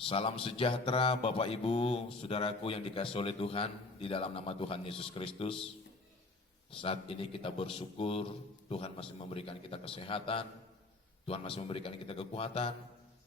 Salam sejahtera Bapak Ibu, Saudaraku yang dikasihi oleh Tuhan, di dalam nama Tuhan Yesus Kristus. Saat ini kita bersyukur, Tuhan masih memberikan kita kesehatan, Tuhan masih memberikan kita kekuatan,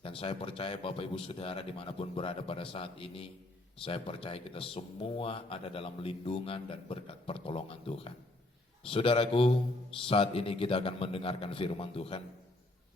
dan saya percaya Bapak Ibu Saudara dimanapun berada pada saat ini, saya percaya kita semua ada dalam lindungan dan berkat pertolongan Tuhan. Saudaraku, saat ini kita akan mendengarkan firman Tuhan.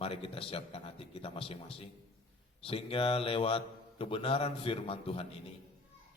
Mari kita siapkan hati kita masing-masing, sehingga lewat kebenaran firman Tuhan ini,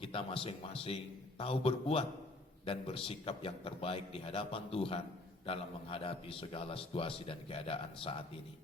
kita masing-masing tahu berbuat dan bersikap yang terbaik di hadapan Tuhan dalam menghadapi segala situasi dan keadaan saat ini.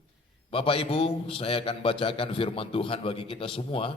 Bapak Ibu, saya akan bacakan firman Tuhan bagi kita semua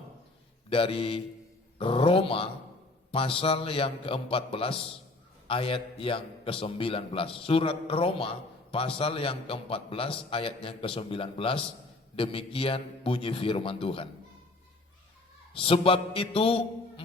dari Roma pasal yang ke-14 ayat yang ke-19. Surat Roma pasal yang ke-14 ayat yang ke-19, demikian bunyi firman Tuhan. Sebab itu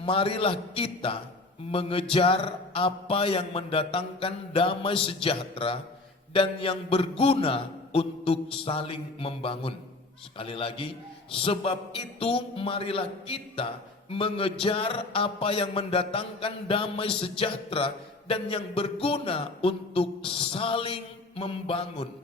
marilah kita mengejar apa yang mendatangkan damai sejahtera dan yang berguna untuk saling membangun. Sekali lagi, sebab itu marilah kita mengejar apa yang mendatangkan damai sejahtera dan yang berguna untuk saling membangun.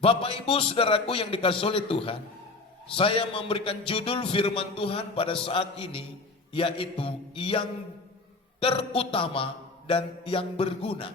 Bapak Ibu Saudaraku yang dikasihi oleh Tuhan, saya memberikan judul firman Tuhan pada saat ini, yaitu yang terutama dan yang berguna.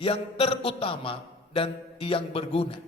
Yang terutama dan yang berguna.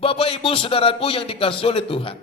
Bapak Ibu Saudaraku yang dikasihi oleh Tuhan,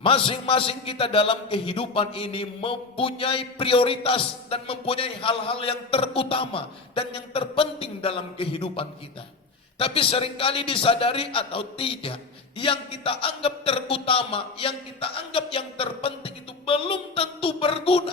masing-masing kita dalam kehidupan ini mempunyai prioritas dan mempunyai hal-hal yang terutama dan yang terpenting dalam kehidupan kita. Tapi seringkali disadari atau tidak, yang kita anggap terutama, yang kita anggap yang terpenting itu belum tentu berguna.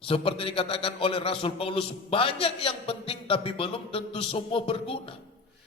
Seperti dikatakan oleh Rasul Paulus, banyak yang penting tapi belum tentu semua berguna.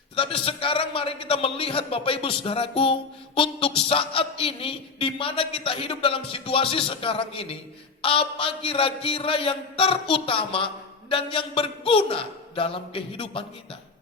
Tetapi sekarang mari kita melihat Bapak Ibu Saudaraku, untuk saat ini di mana kita hidup dalam situasi sekarang ini, apa kira-kira yang terutama dan yang berguna dalam kehidupan kita.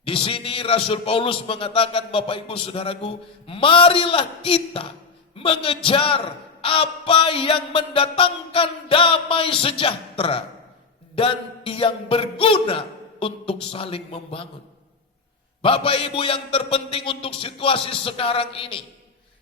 Di sini Rasul Paulus mengatakan, Bapak Ibu Saudaraku, marilah kita mengejar apa yang mendatangkan damai sejahtera dan yang berguna untuk saling membangun. Bapak Ibu, yang terpenting untuk situasi sekarang ini,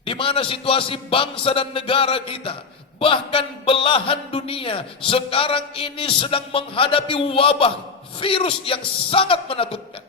di mana situasi bangsa dan negara kita, bahkan belahan dunia sekarang ini sedang menghadapi wabah virus yang sangat menakutkan.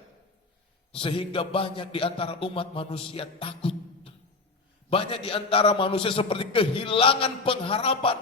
Sehingga banyak di antara umat manusia takut. Banyak di antara manusia seperti kehilangan pengharapan.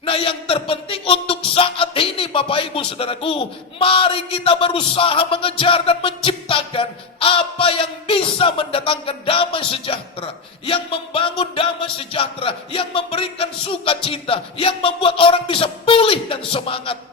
Nah, yang terpenting untuk saat ini Bapak Ibu Saudaraku, mari kita berusaha mengejar dan menciptakan apa yang bisa mendatangkan damai sejahtera, yang membangun damai sejahtera, yang memberikan sukacita, yang membuat orang bisa pulih dan semangat.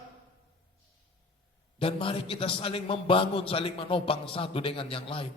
Dan mari kita saling membangun, saling menopang satu dengan yang lain.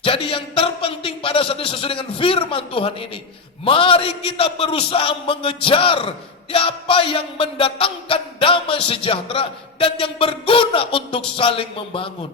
Jadi yang terpenting pada saat ini sesuai dengan firman Tuhan ini, mari kita berusaha mengejar apa yang mendatangkan damai sejahtera dan yang berguna untuk saling membangun.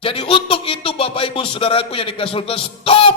Jadi untuk itu Bapak Ibu Saudaraku yang dikasihi Tuhan, stop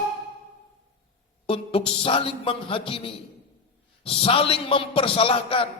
untuk saling menghakimi, saling mempersalahkan,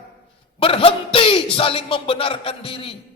berhenti saling membenarkan diri.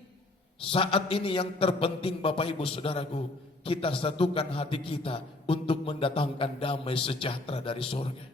Saat ini yang terpenting Bapak Ibu Saudaraku, kita satukan hati kita untuk mendatangkan damai sejahtera dari surga.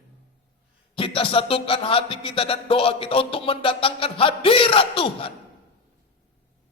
Kita satukan hati kita dan doa kita untuk mendatangkan hadirat Tuhan.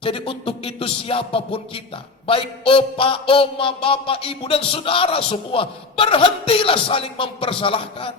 Jadi untuk itu siapapun kita, baik opa, oma, bapak, ibu dan saudara semua, berhentilah saling mempersalahkan,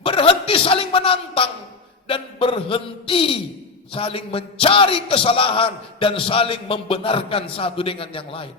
berhenti saling menantang, dan berhenti saling mencari kesalahan dan saling membenarkan satu dengan yang lain.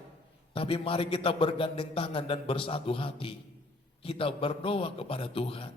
Tapi mari kita bergandeng tangan dan bersatu hati. Kita berdoa kepada Tuhan.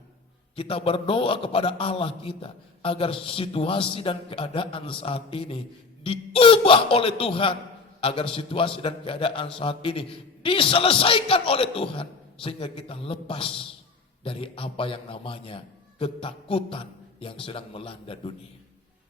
Kita berdoa kepada Allah kita agar situasi dan keadaan saat ini diubah oleh Tuhan. Agar situasi dan keadaan saat ini diselesaikan oleh Tuhan. Sehingga kita lepas dari apa yang namanya ketakutan yang sedang melanda dunia.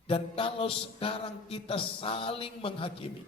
Dan kalau sekarang kita saling menghakimi,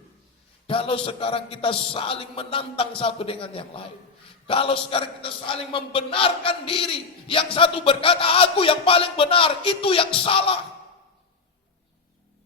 kalau sekarang kita saling menantang satu dengan yang lain, Kalau sekarang kita saling membenarkan diri, yang satu berkata aku yang paling benar, itu yang salah.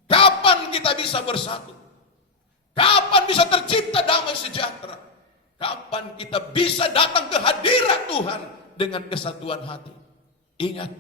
Kapan kita bisa bersatu? Kapan bisa tercipta damai sejahtera? Kapan kita bisa datang ke hadirat Tuhan dengan kesatuan hati? Ingat,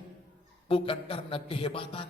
bukan karena kehebatan,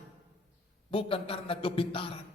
bukan karena kepintaran,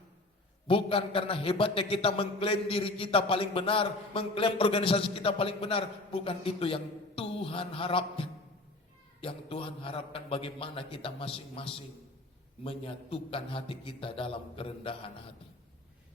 bukan karena hebatnya kita mengklaim diri kita paling benar, mengklaim organisasi kita paling benar. Bukan itu yang Tuhan harapkan. Yang Tuhan harapkan bagaimana kita masing-masing menyatukan hati kita dalam kerendahan hati.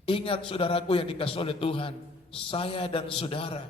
Ingat saudaraku yang dikasihi oleh Tuhan, saya dan saudara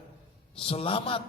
selamat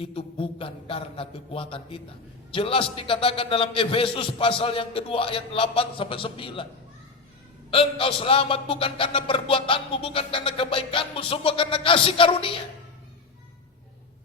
itu bukan karena kekuatan kita. Jelas dikatakan dalam Efesus pasal yang kedua ayat 8 sampai 9. Engkau selamat bukan karena perbuatanmu, bukan karena kebaikanmu, semua karena kasih karunia.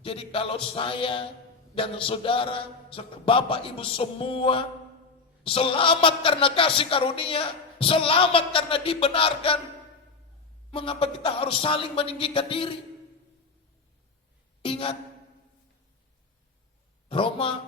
Jadi kalau saya dan saudara serta Bapak Ibu semua selamat karena kasih karunia, selamat karena dibenarkan, mengapa kita harus saling meninggikan diri? Ingat, Roma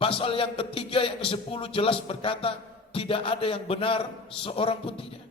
pasal yang ketiga yang ke-10 jelas berkata, tidak ada yang benar, seorang pun tidak.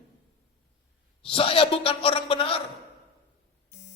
Saya bukan orang benar,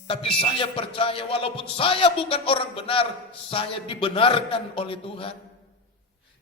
tapi saya percaya walaupun saya bukan orang benar, saya dibenarkan oleh Tuhan,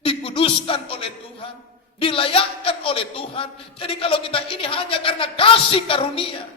dikuduskan oleh Tuhan, dilayakkan oleh Tuhan. Jadi kalau kita ini hanya karena kasih karunia,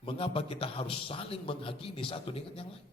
mengapa kita harus saling menghakimi satu dengan yang lain?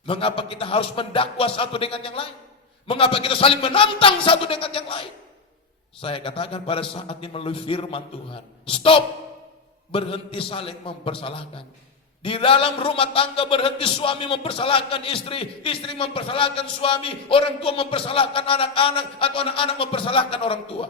Mengapa kita harus mendakwa satu dengan yang lain? Mengapa kita saling menantang satu dengan yang lain? Saya katakan pada saat ini melalui firman Tuhan, stop, berhenti saling mempersalahkan. Di dalam rumah tangga berhenti suami mempersalahkan istri, istri mempersalahkan suami, orang tua mempersalahkan anak-anak, atau anak-anak mempersalahkan orang tua.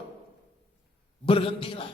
Berhentilah.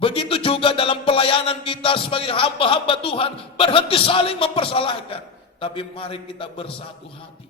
Begitu juga dalam pelayanan kita sebagai hamba-hamba Tuhan, berhenti saling mempersalahkan. Tapi mari kita bersatu hati.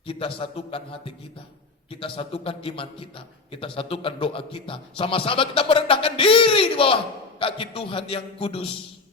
Kita satukan hati kita. Kita satukan iman kita satukan doa kita. Sama-sama kita merendahkan diri di bawah kaki Tuhan yang kudus.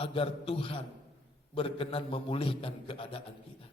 Agar Tuhan berkenan memulihkan keadaan kita.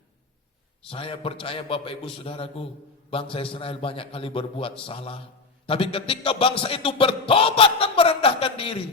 Saya percaya Bapak Ibu Saudaraku, bangsa Israel banyak kali berbuat salah. Tapi ketika bangsa itu bertobat dan merendahkan diri,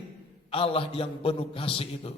Allah yang penuh kasih itu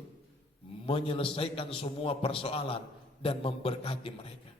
menyelesaikan semua persoalan dan memberkati mereka.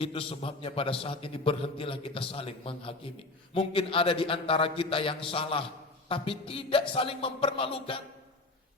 Itu sebabnya pada saat ini berhentilah kita saling menghakimi. Mungkin ada di antara kita yang salah, tapi tidak saling mempermalukan.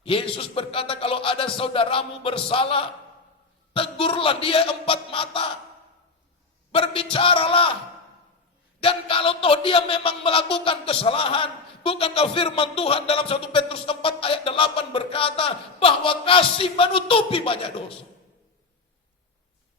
Yesus berkata kalau ada saudaramu bersalah, tegurlah dia 4 mata. Berbicaralah. Dan kalau toh dia memang melakukan kesalahan, bukankah firman Tuhan dalam 1 Petrus 4 ayat 8 berkata bahwa kasih menutupi banyak dosa.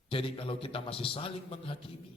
Jadi kalau kita masih saling menghakimi,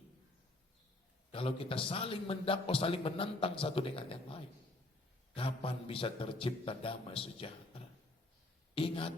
kalau kita saling mendakwa, saling menentang satu dengan yang lain, kapan bisa tercipta damai sejahtera? Ingat,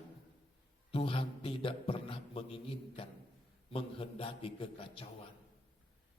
Tuhan tidak pernah menginginkan, menghendaki kekacauan.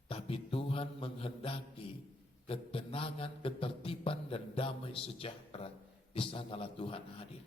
Tapi Tuhan menghendaki ketenangan, ketertiban, dan damai sejahtera. Di sanalah Tuhan hadir.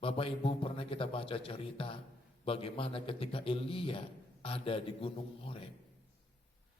Bapak Ibu, pernah kita baca cerita bagaimana ketika Elia ada di Gunung Horeb.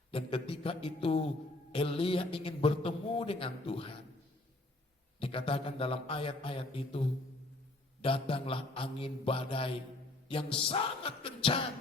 Dan ketika itu Elia ingin bertemu dengan Tuhan. Dikatakan dalam ayat-ayat itu, datanglah angin badai yang sangat kencang.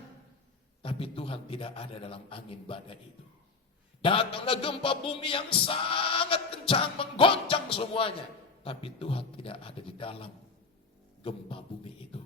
Tapi Tuhan tidak ada dalam angin badai itu. Datanglah gempa bumi yang sangat kencang, menggoncang semuanya. Tapi Tuhan tidak ada di dalam gempa bumi itu.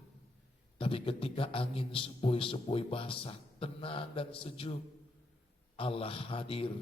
Tapi ketika angin sepoi-sepoi basah, tenang dan sejuk, Allah hadir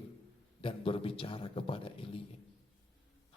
dan berbicara kepada Elia.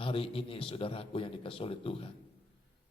Hari ini saudaraku yang dikasihi oleh Tuhan,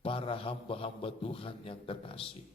para hamba-hamba Tuhan yang terkasih,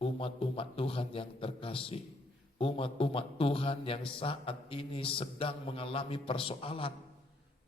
umat-umat Tuhan yang terkasih, umat-umat Tuhan yang saat ini sedang mengalami persoalan,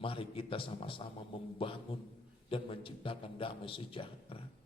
mari kita sama-sama membangun dan menciptakan damai sejahtera.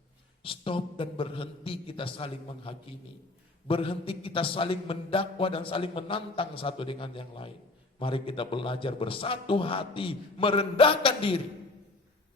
Stop dan berhenti kita saling menghakimi. Berhenti kita saling mendakwa dan saling menantang satu dengan yang lain. Mari kita belajar bersatu hati, merendahkan diri.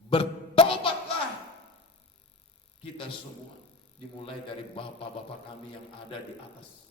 Bertobatlah kita semua. dimulai dari bapak-bapak kami yang ada di atas,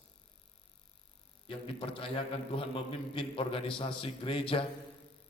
yang dipercayakan Tuhan memimpin organisasi gereja,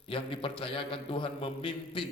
yang dipercayakan Tuhan memimpin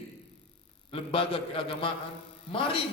lembaga keagamaan. Mari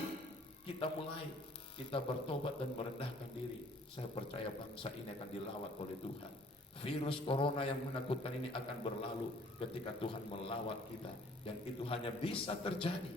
kita mulai, kita bertobat dan merendahkan diri. Saya percaya bangsa ini akan dilawat oleh Tuhan. Virus corona yang menakutkan ini akan berlalu ketika Tuhan melawat kita. Dan itu hanya bisa terjadi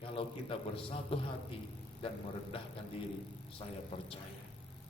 kalau kita bersatu hati dan merendahkan diri. Saya percaya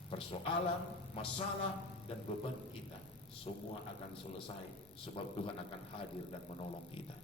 persoalan, masalah, dan beban kita semua akan selesai, sebab Tuhan akan hadir dan menolong kita.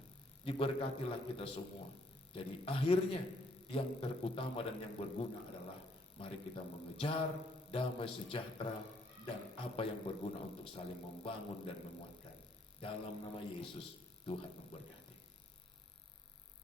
Diberkatilah kita semua. Jadi akhirnya yang terutama dan yang berguna adalah mari kita mengejar damai sejahtera dan apa yang berguna untuk saling membangun dan menguatkan. Dalam nama Yesus, Tuhan memberkati.